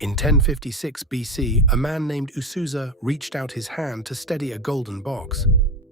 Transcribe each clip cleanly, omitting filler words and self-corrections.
In 1056 BC, a man named Usuza reached out his hand to steady a golden box.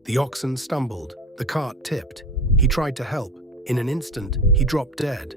The oxen stumbled, the cart tipped. He tried to help. In an instant, he dropped dead.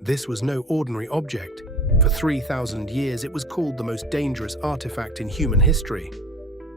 This was no ordinary object. For 3,000 years, it was called the most dangerous artifact in human history.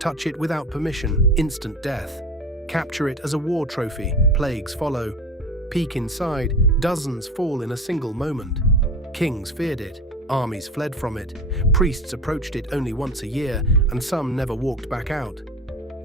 Touch it without permission, instant death. Capture it as a war trophy, plagues follow. Peek inside, dozens fall in a single moment. Kings feared it. Armies fled from it. Priests approached it only once a year, and some never walked back out.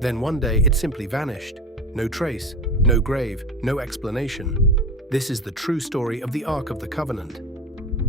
Then one day it simply vanished. No trace, no grave, no explanation. This is the true story of the Ark of the Covenant.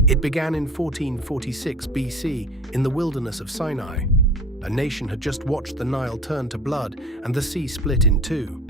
It began in 1446 BC in the wilderness of Sinai. A nation had just watched the Nile turn to blood and the sea split in two.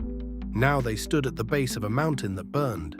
Now they stood at the base of a mountain that burned.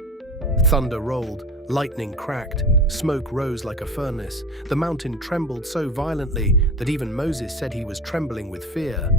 Thunder rolled, lightning cracked, smoke rose like a furnace. The mountain trembled so violently that even Moses said he was trembling with fear.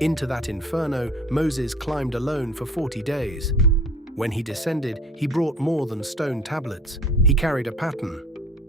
Into that inferno, Moses climbed alone for 40 days. When he descended, he brought more than stone tablets. He carried a pattern.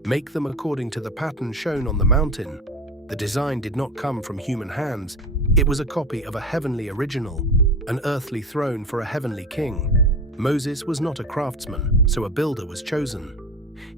Make them according to the pattern shown on the mountain. The design did not come from human hands. It was a copy of a heavenly original, an earthly throne for a heavenly king. Moses was not a craftsman, so a builder was chosen.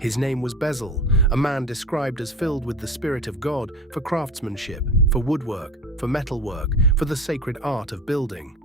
His name was Bezalel, a man described as filled with the Spirit of God for craftsmanship, for woodwork, for metalwork, for the sacred art of building.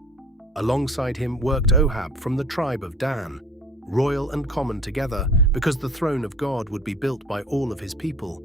Alongside him worked Ohab from the tribe of Dan, royal and common together, because the throne of God would be built by all of his people.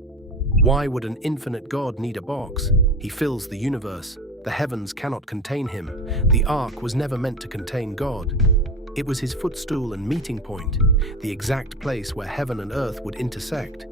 Why would an infinite God need a box? He fills the universe. The heavens cannot contain him. The ark was never meant to contain God. It was his footstool and meeting point, the exact place where heaven and earth would intersect.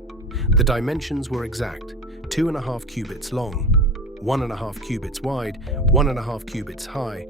The dimensions were exact, 2.5 cubits long, 1.5 cubits wide, 1.5 cubits high.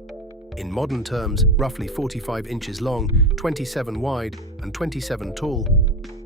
In modern terms, roughly 45 inches long, 27 wide, and 27 tall.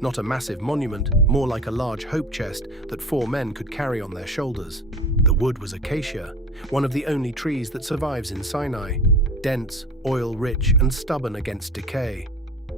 Not a massive monument, more like a large hope chest that 4 men could carry on their shoulders. The wood was acacia, one of the only trees that survives in Sinai. Dense, oil-rich, and stubborn against decay.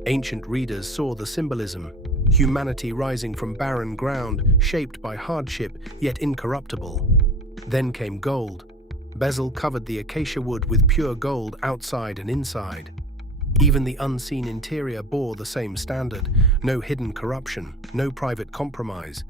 Ancient readers saw the symbolism. Humanity rising from barren ground, shaped by hardship, yet incorruptible. Then came gold. Bezalel covered the acacia wood with pure gold outside and inside. Even the unseen interior bore the same standard. No hidden corruption, no private compromise.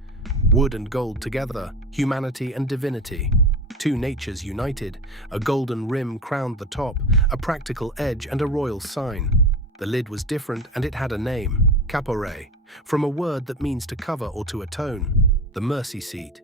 Wood and gold together, humanity and divinity. 2 natures united. A golden rim crowned the top, a practical edge and a royal sign. The lid was different and it had a name, kapore, from a word that means to cover or to atone, the mercy seat.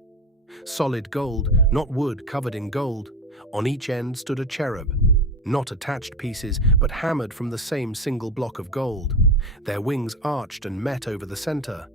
Solid gold, not wood covered in gold. On each end stood a cherub, not attached pieces, but hammered from the same single block of gold. Their wings arched and met over the center.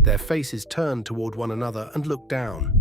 Their faces turned toward one another and looked down.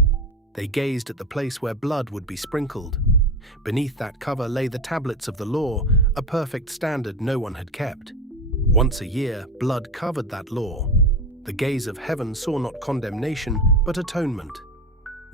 They gazed at the place where blood would be sprinkled. Beneath that cover lay the tablets of the law, a perfect standard no one had kept. Once a year, blood covered that law. The gaze of heaven saw not condemnation, but atonement.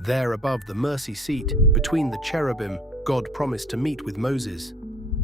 There above the mercy seat, between the cherubim, God promised to meet with Moses.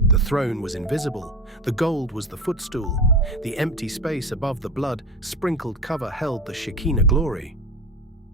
The throne was invisible. The gold was the footstool. The empty space above the blood-sprinkled cover held the Shekinah glory.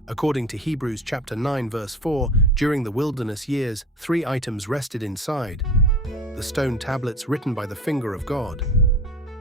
According to Hebrews chapter 9 verse 4, during the wilderness years, 3 items rested inside. The stone tablets written by the finger of God.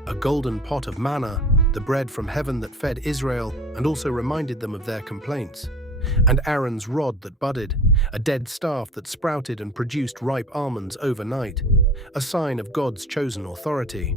A golden pot of manna, the bread from heaven that fed Israel and also reminded them of their complaints. And Aaron's rod that budded, a dead staff that sprouted and produced ripe almonds overnight, a sign of God's chosen authority.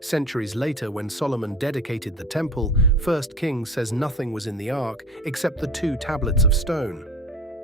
Centuries later, when Solomon dedicated the temple, 1 Kings says nothing was in the ark except the 2 tablets of stone.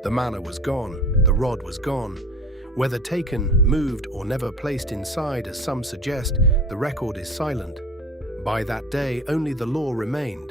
The manna was gone, the rod was gone. Whether taken, moved, or never placed inside, as some suggest, the record is silent. By that day, only the law remained.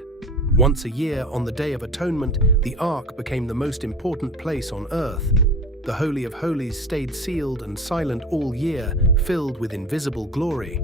Once a year, on the Day of Atonement, the Ark became the most important place on earth. The Holy of Holies stayed sealed and silent all year, filled with invisible glory.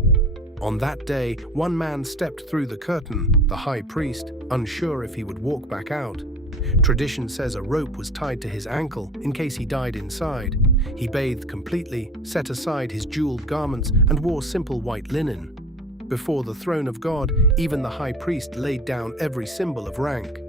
On that day, one man stepped through the curtain, the high priest, unsure if he would walk back out. Tradition says a rope was tied to his ankle in case he died inside. He bathed completely, set aside his jeweled garments, and wore simple white linen. Before the throne of God, even the high priest laid down every symbol of rank.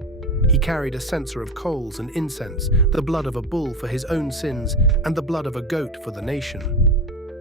He carried a censer of coals and incense, the blood of a bull for his own sins, and the blood of a goat for the nation.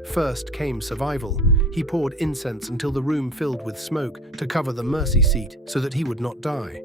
First came survival. He poured incense until the room filled with smoke to cover the mercy seat so that he would not die.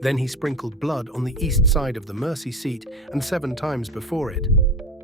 Then he sprinkled blood on the east side of the mercy seat and 7 times before it.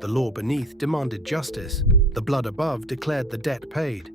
The law beneath demanded justice. The blood above declared the debt paid.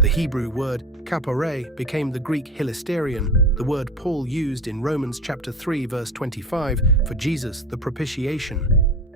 The Hebrew word kapare became the Greek hilasterion, the word Paul used in Romans chapter 3 verse 25 for Jesus, the propitiation.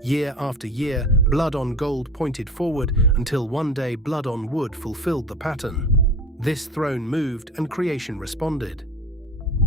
Year after year, blood on gold pointed forward until one day blood on wood fulfilled the pattern. This throne moved and creation responded.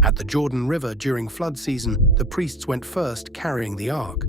At the Jordan River during flood season, the priests went first carrying the ark.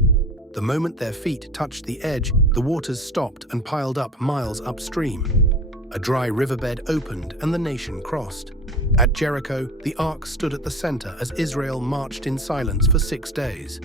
The moment their feet touched the edge, the waters stopped and piled up miles upstream. A dry riverbed opened and the nation crossed. At Jericho, the ark stood at the center as Israel marched in silence for 6 days.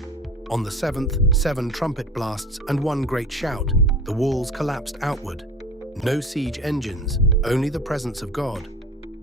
On the 7th, 7 trumpet blasts and 1 great shout. The walls collapsed outward. No siege engines, only the presence of God.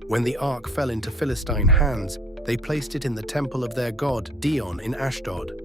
When the ark fell into Philistine hands, they placed it in the temple of their god Dion in Ashdod.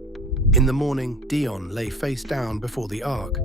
In the morning, Dion lay face down before the ark.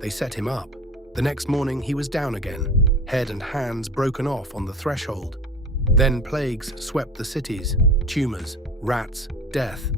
They set him up. The next morning he was down again, head and hands broken off on the threshold. Then plagues swept the cities, tumors, rats, death.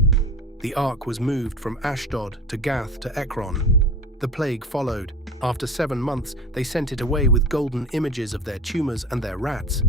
The ark was moved from Ashdod to Gath to Ekron. The plague followed. After 7 months, they sent it away with golden images of their tumors and their rats.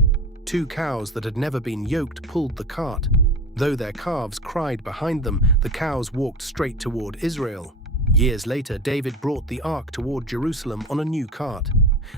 2 cows that had never been yoked pulled the cart. Though their calves cried behind them, the cows walked straight toward Israel. Years later, David brought the ark toward Jerusalem on a new cart.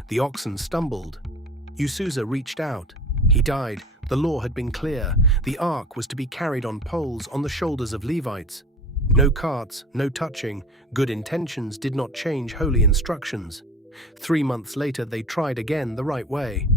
The oxen stumbled. Uzzah reached out. He died. The law had been clear. The ark was to be carried on poles on the shoulders of Levites. No carts, no touching. Good intentions did not change holy instructions. 3 months later, they tried again the right way.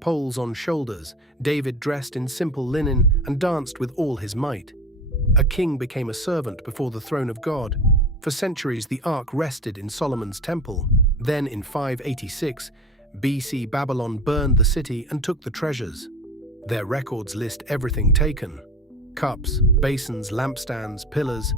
Poles on shoulders, David dressed in simple linen and danced with all his might. A king became a servant before the throne of God. For centuries, the ark rested in Solomon's temple. Then, in 586 BC, Babylon burned the city and took the treasures. Their records list everything taken: cups, basins, lampstands, pillars.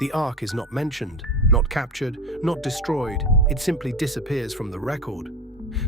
The ark is not mentioned, not captured, not destroyed. It simply disappears from the record.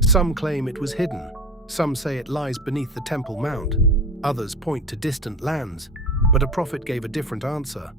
Some claim it was hidden. Some say it lies beneath the Temple Mount. Others point to distant lands. But a prophet gave a different answer.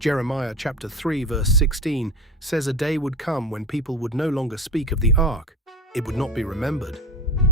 Jeremiah chapter 3 verse 16 says a day would come when people would no longer speak of the ark. It would not be remembered.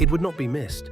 It would not be missed.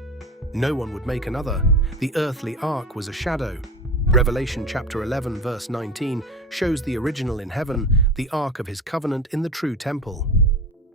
No one would make another. The earthly ark was a shadow. Revelation chapter 11 verse 19 shows the original in heaven, the ark of his covenant in the true temple.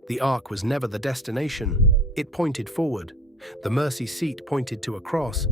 The ark was never the destination. It pointed forward. The mercy seat pointed to a cross.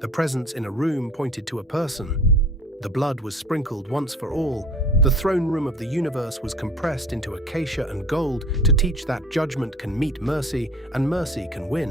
The presence in a room pointed to a person. The blood was sprinkled once for all. The throne room of the universe was compressed into acacia and gold to teach that judgment can meet mercy and mercy can win.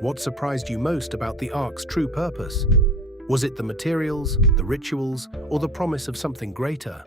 What surprised you most about the ark's true purpose? Was it the materials, the rituals, or the promise of something greater?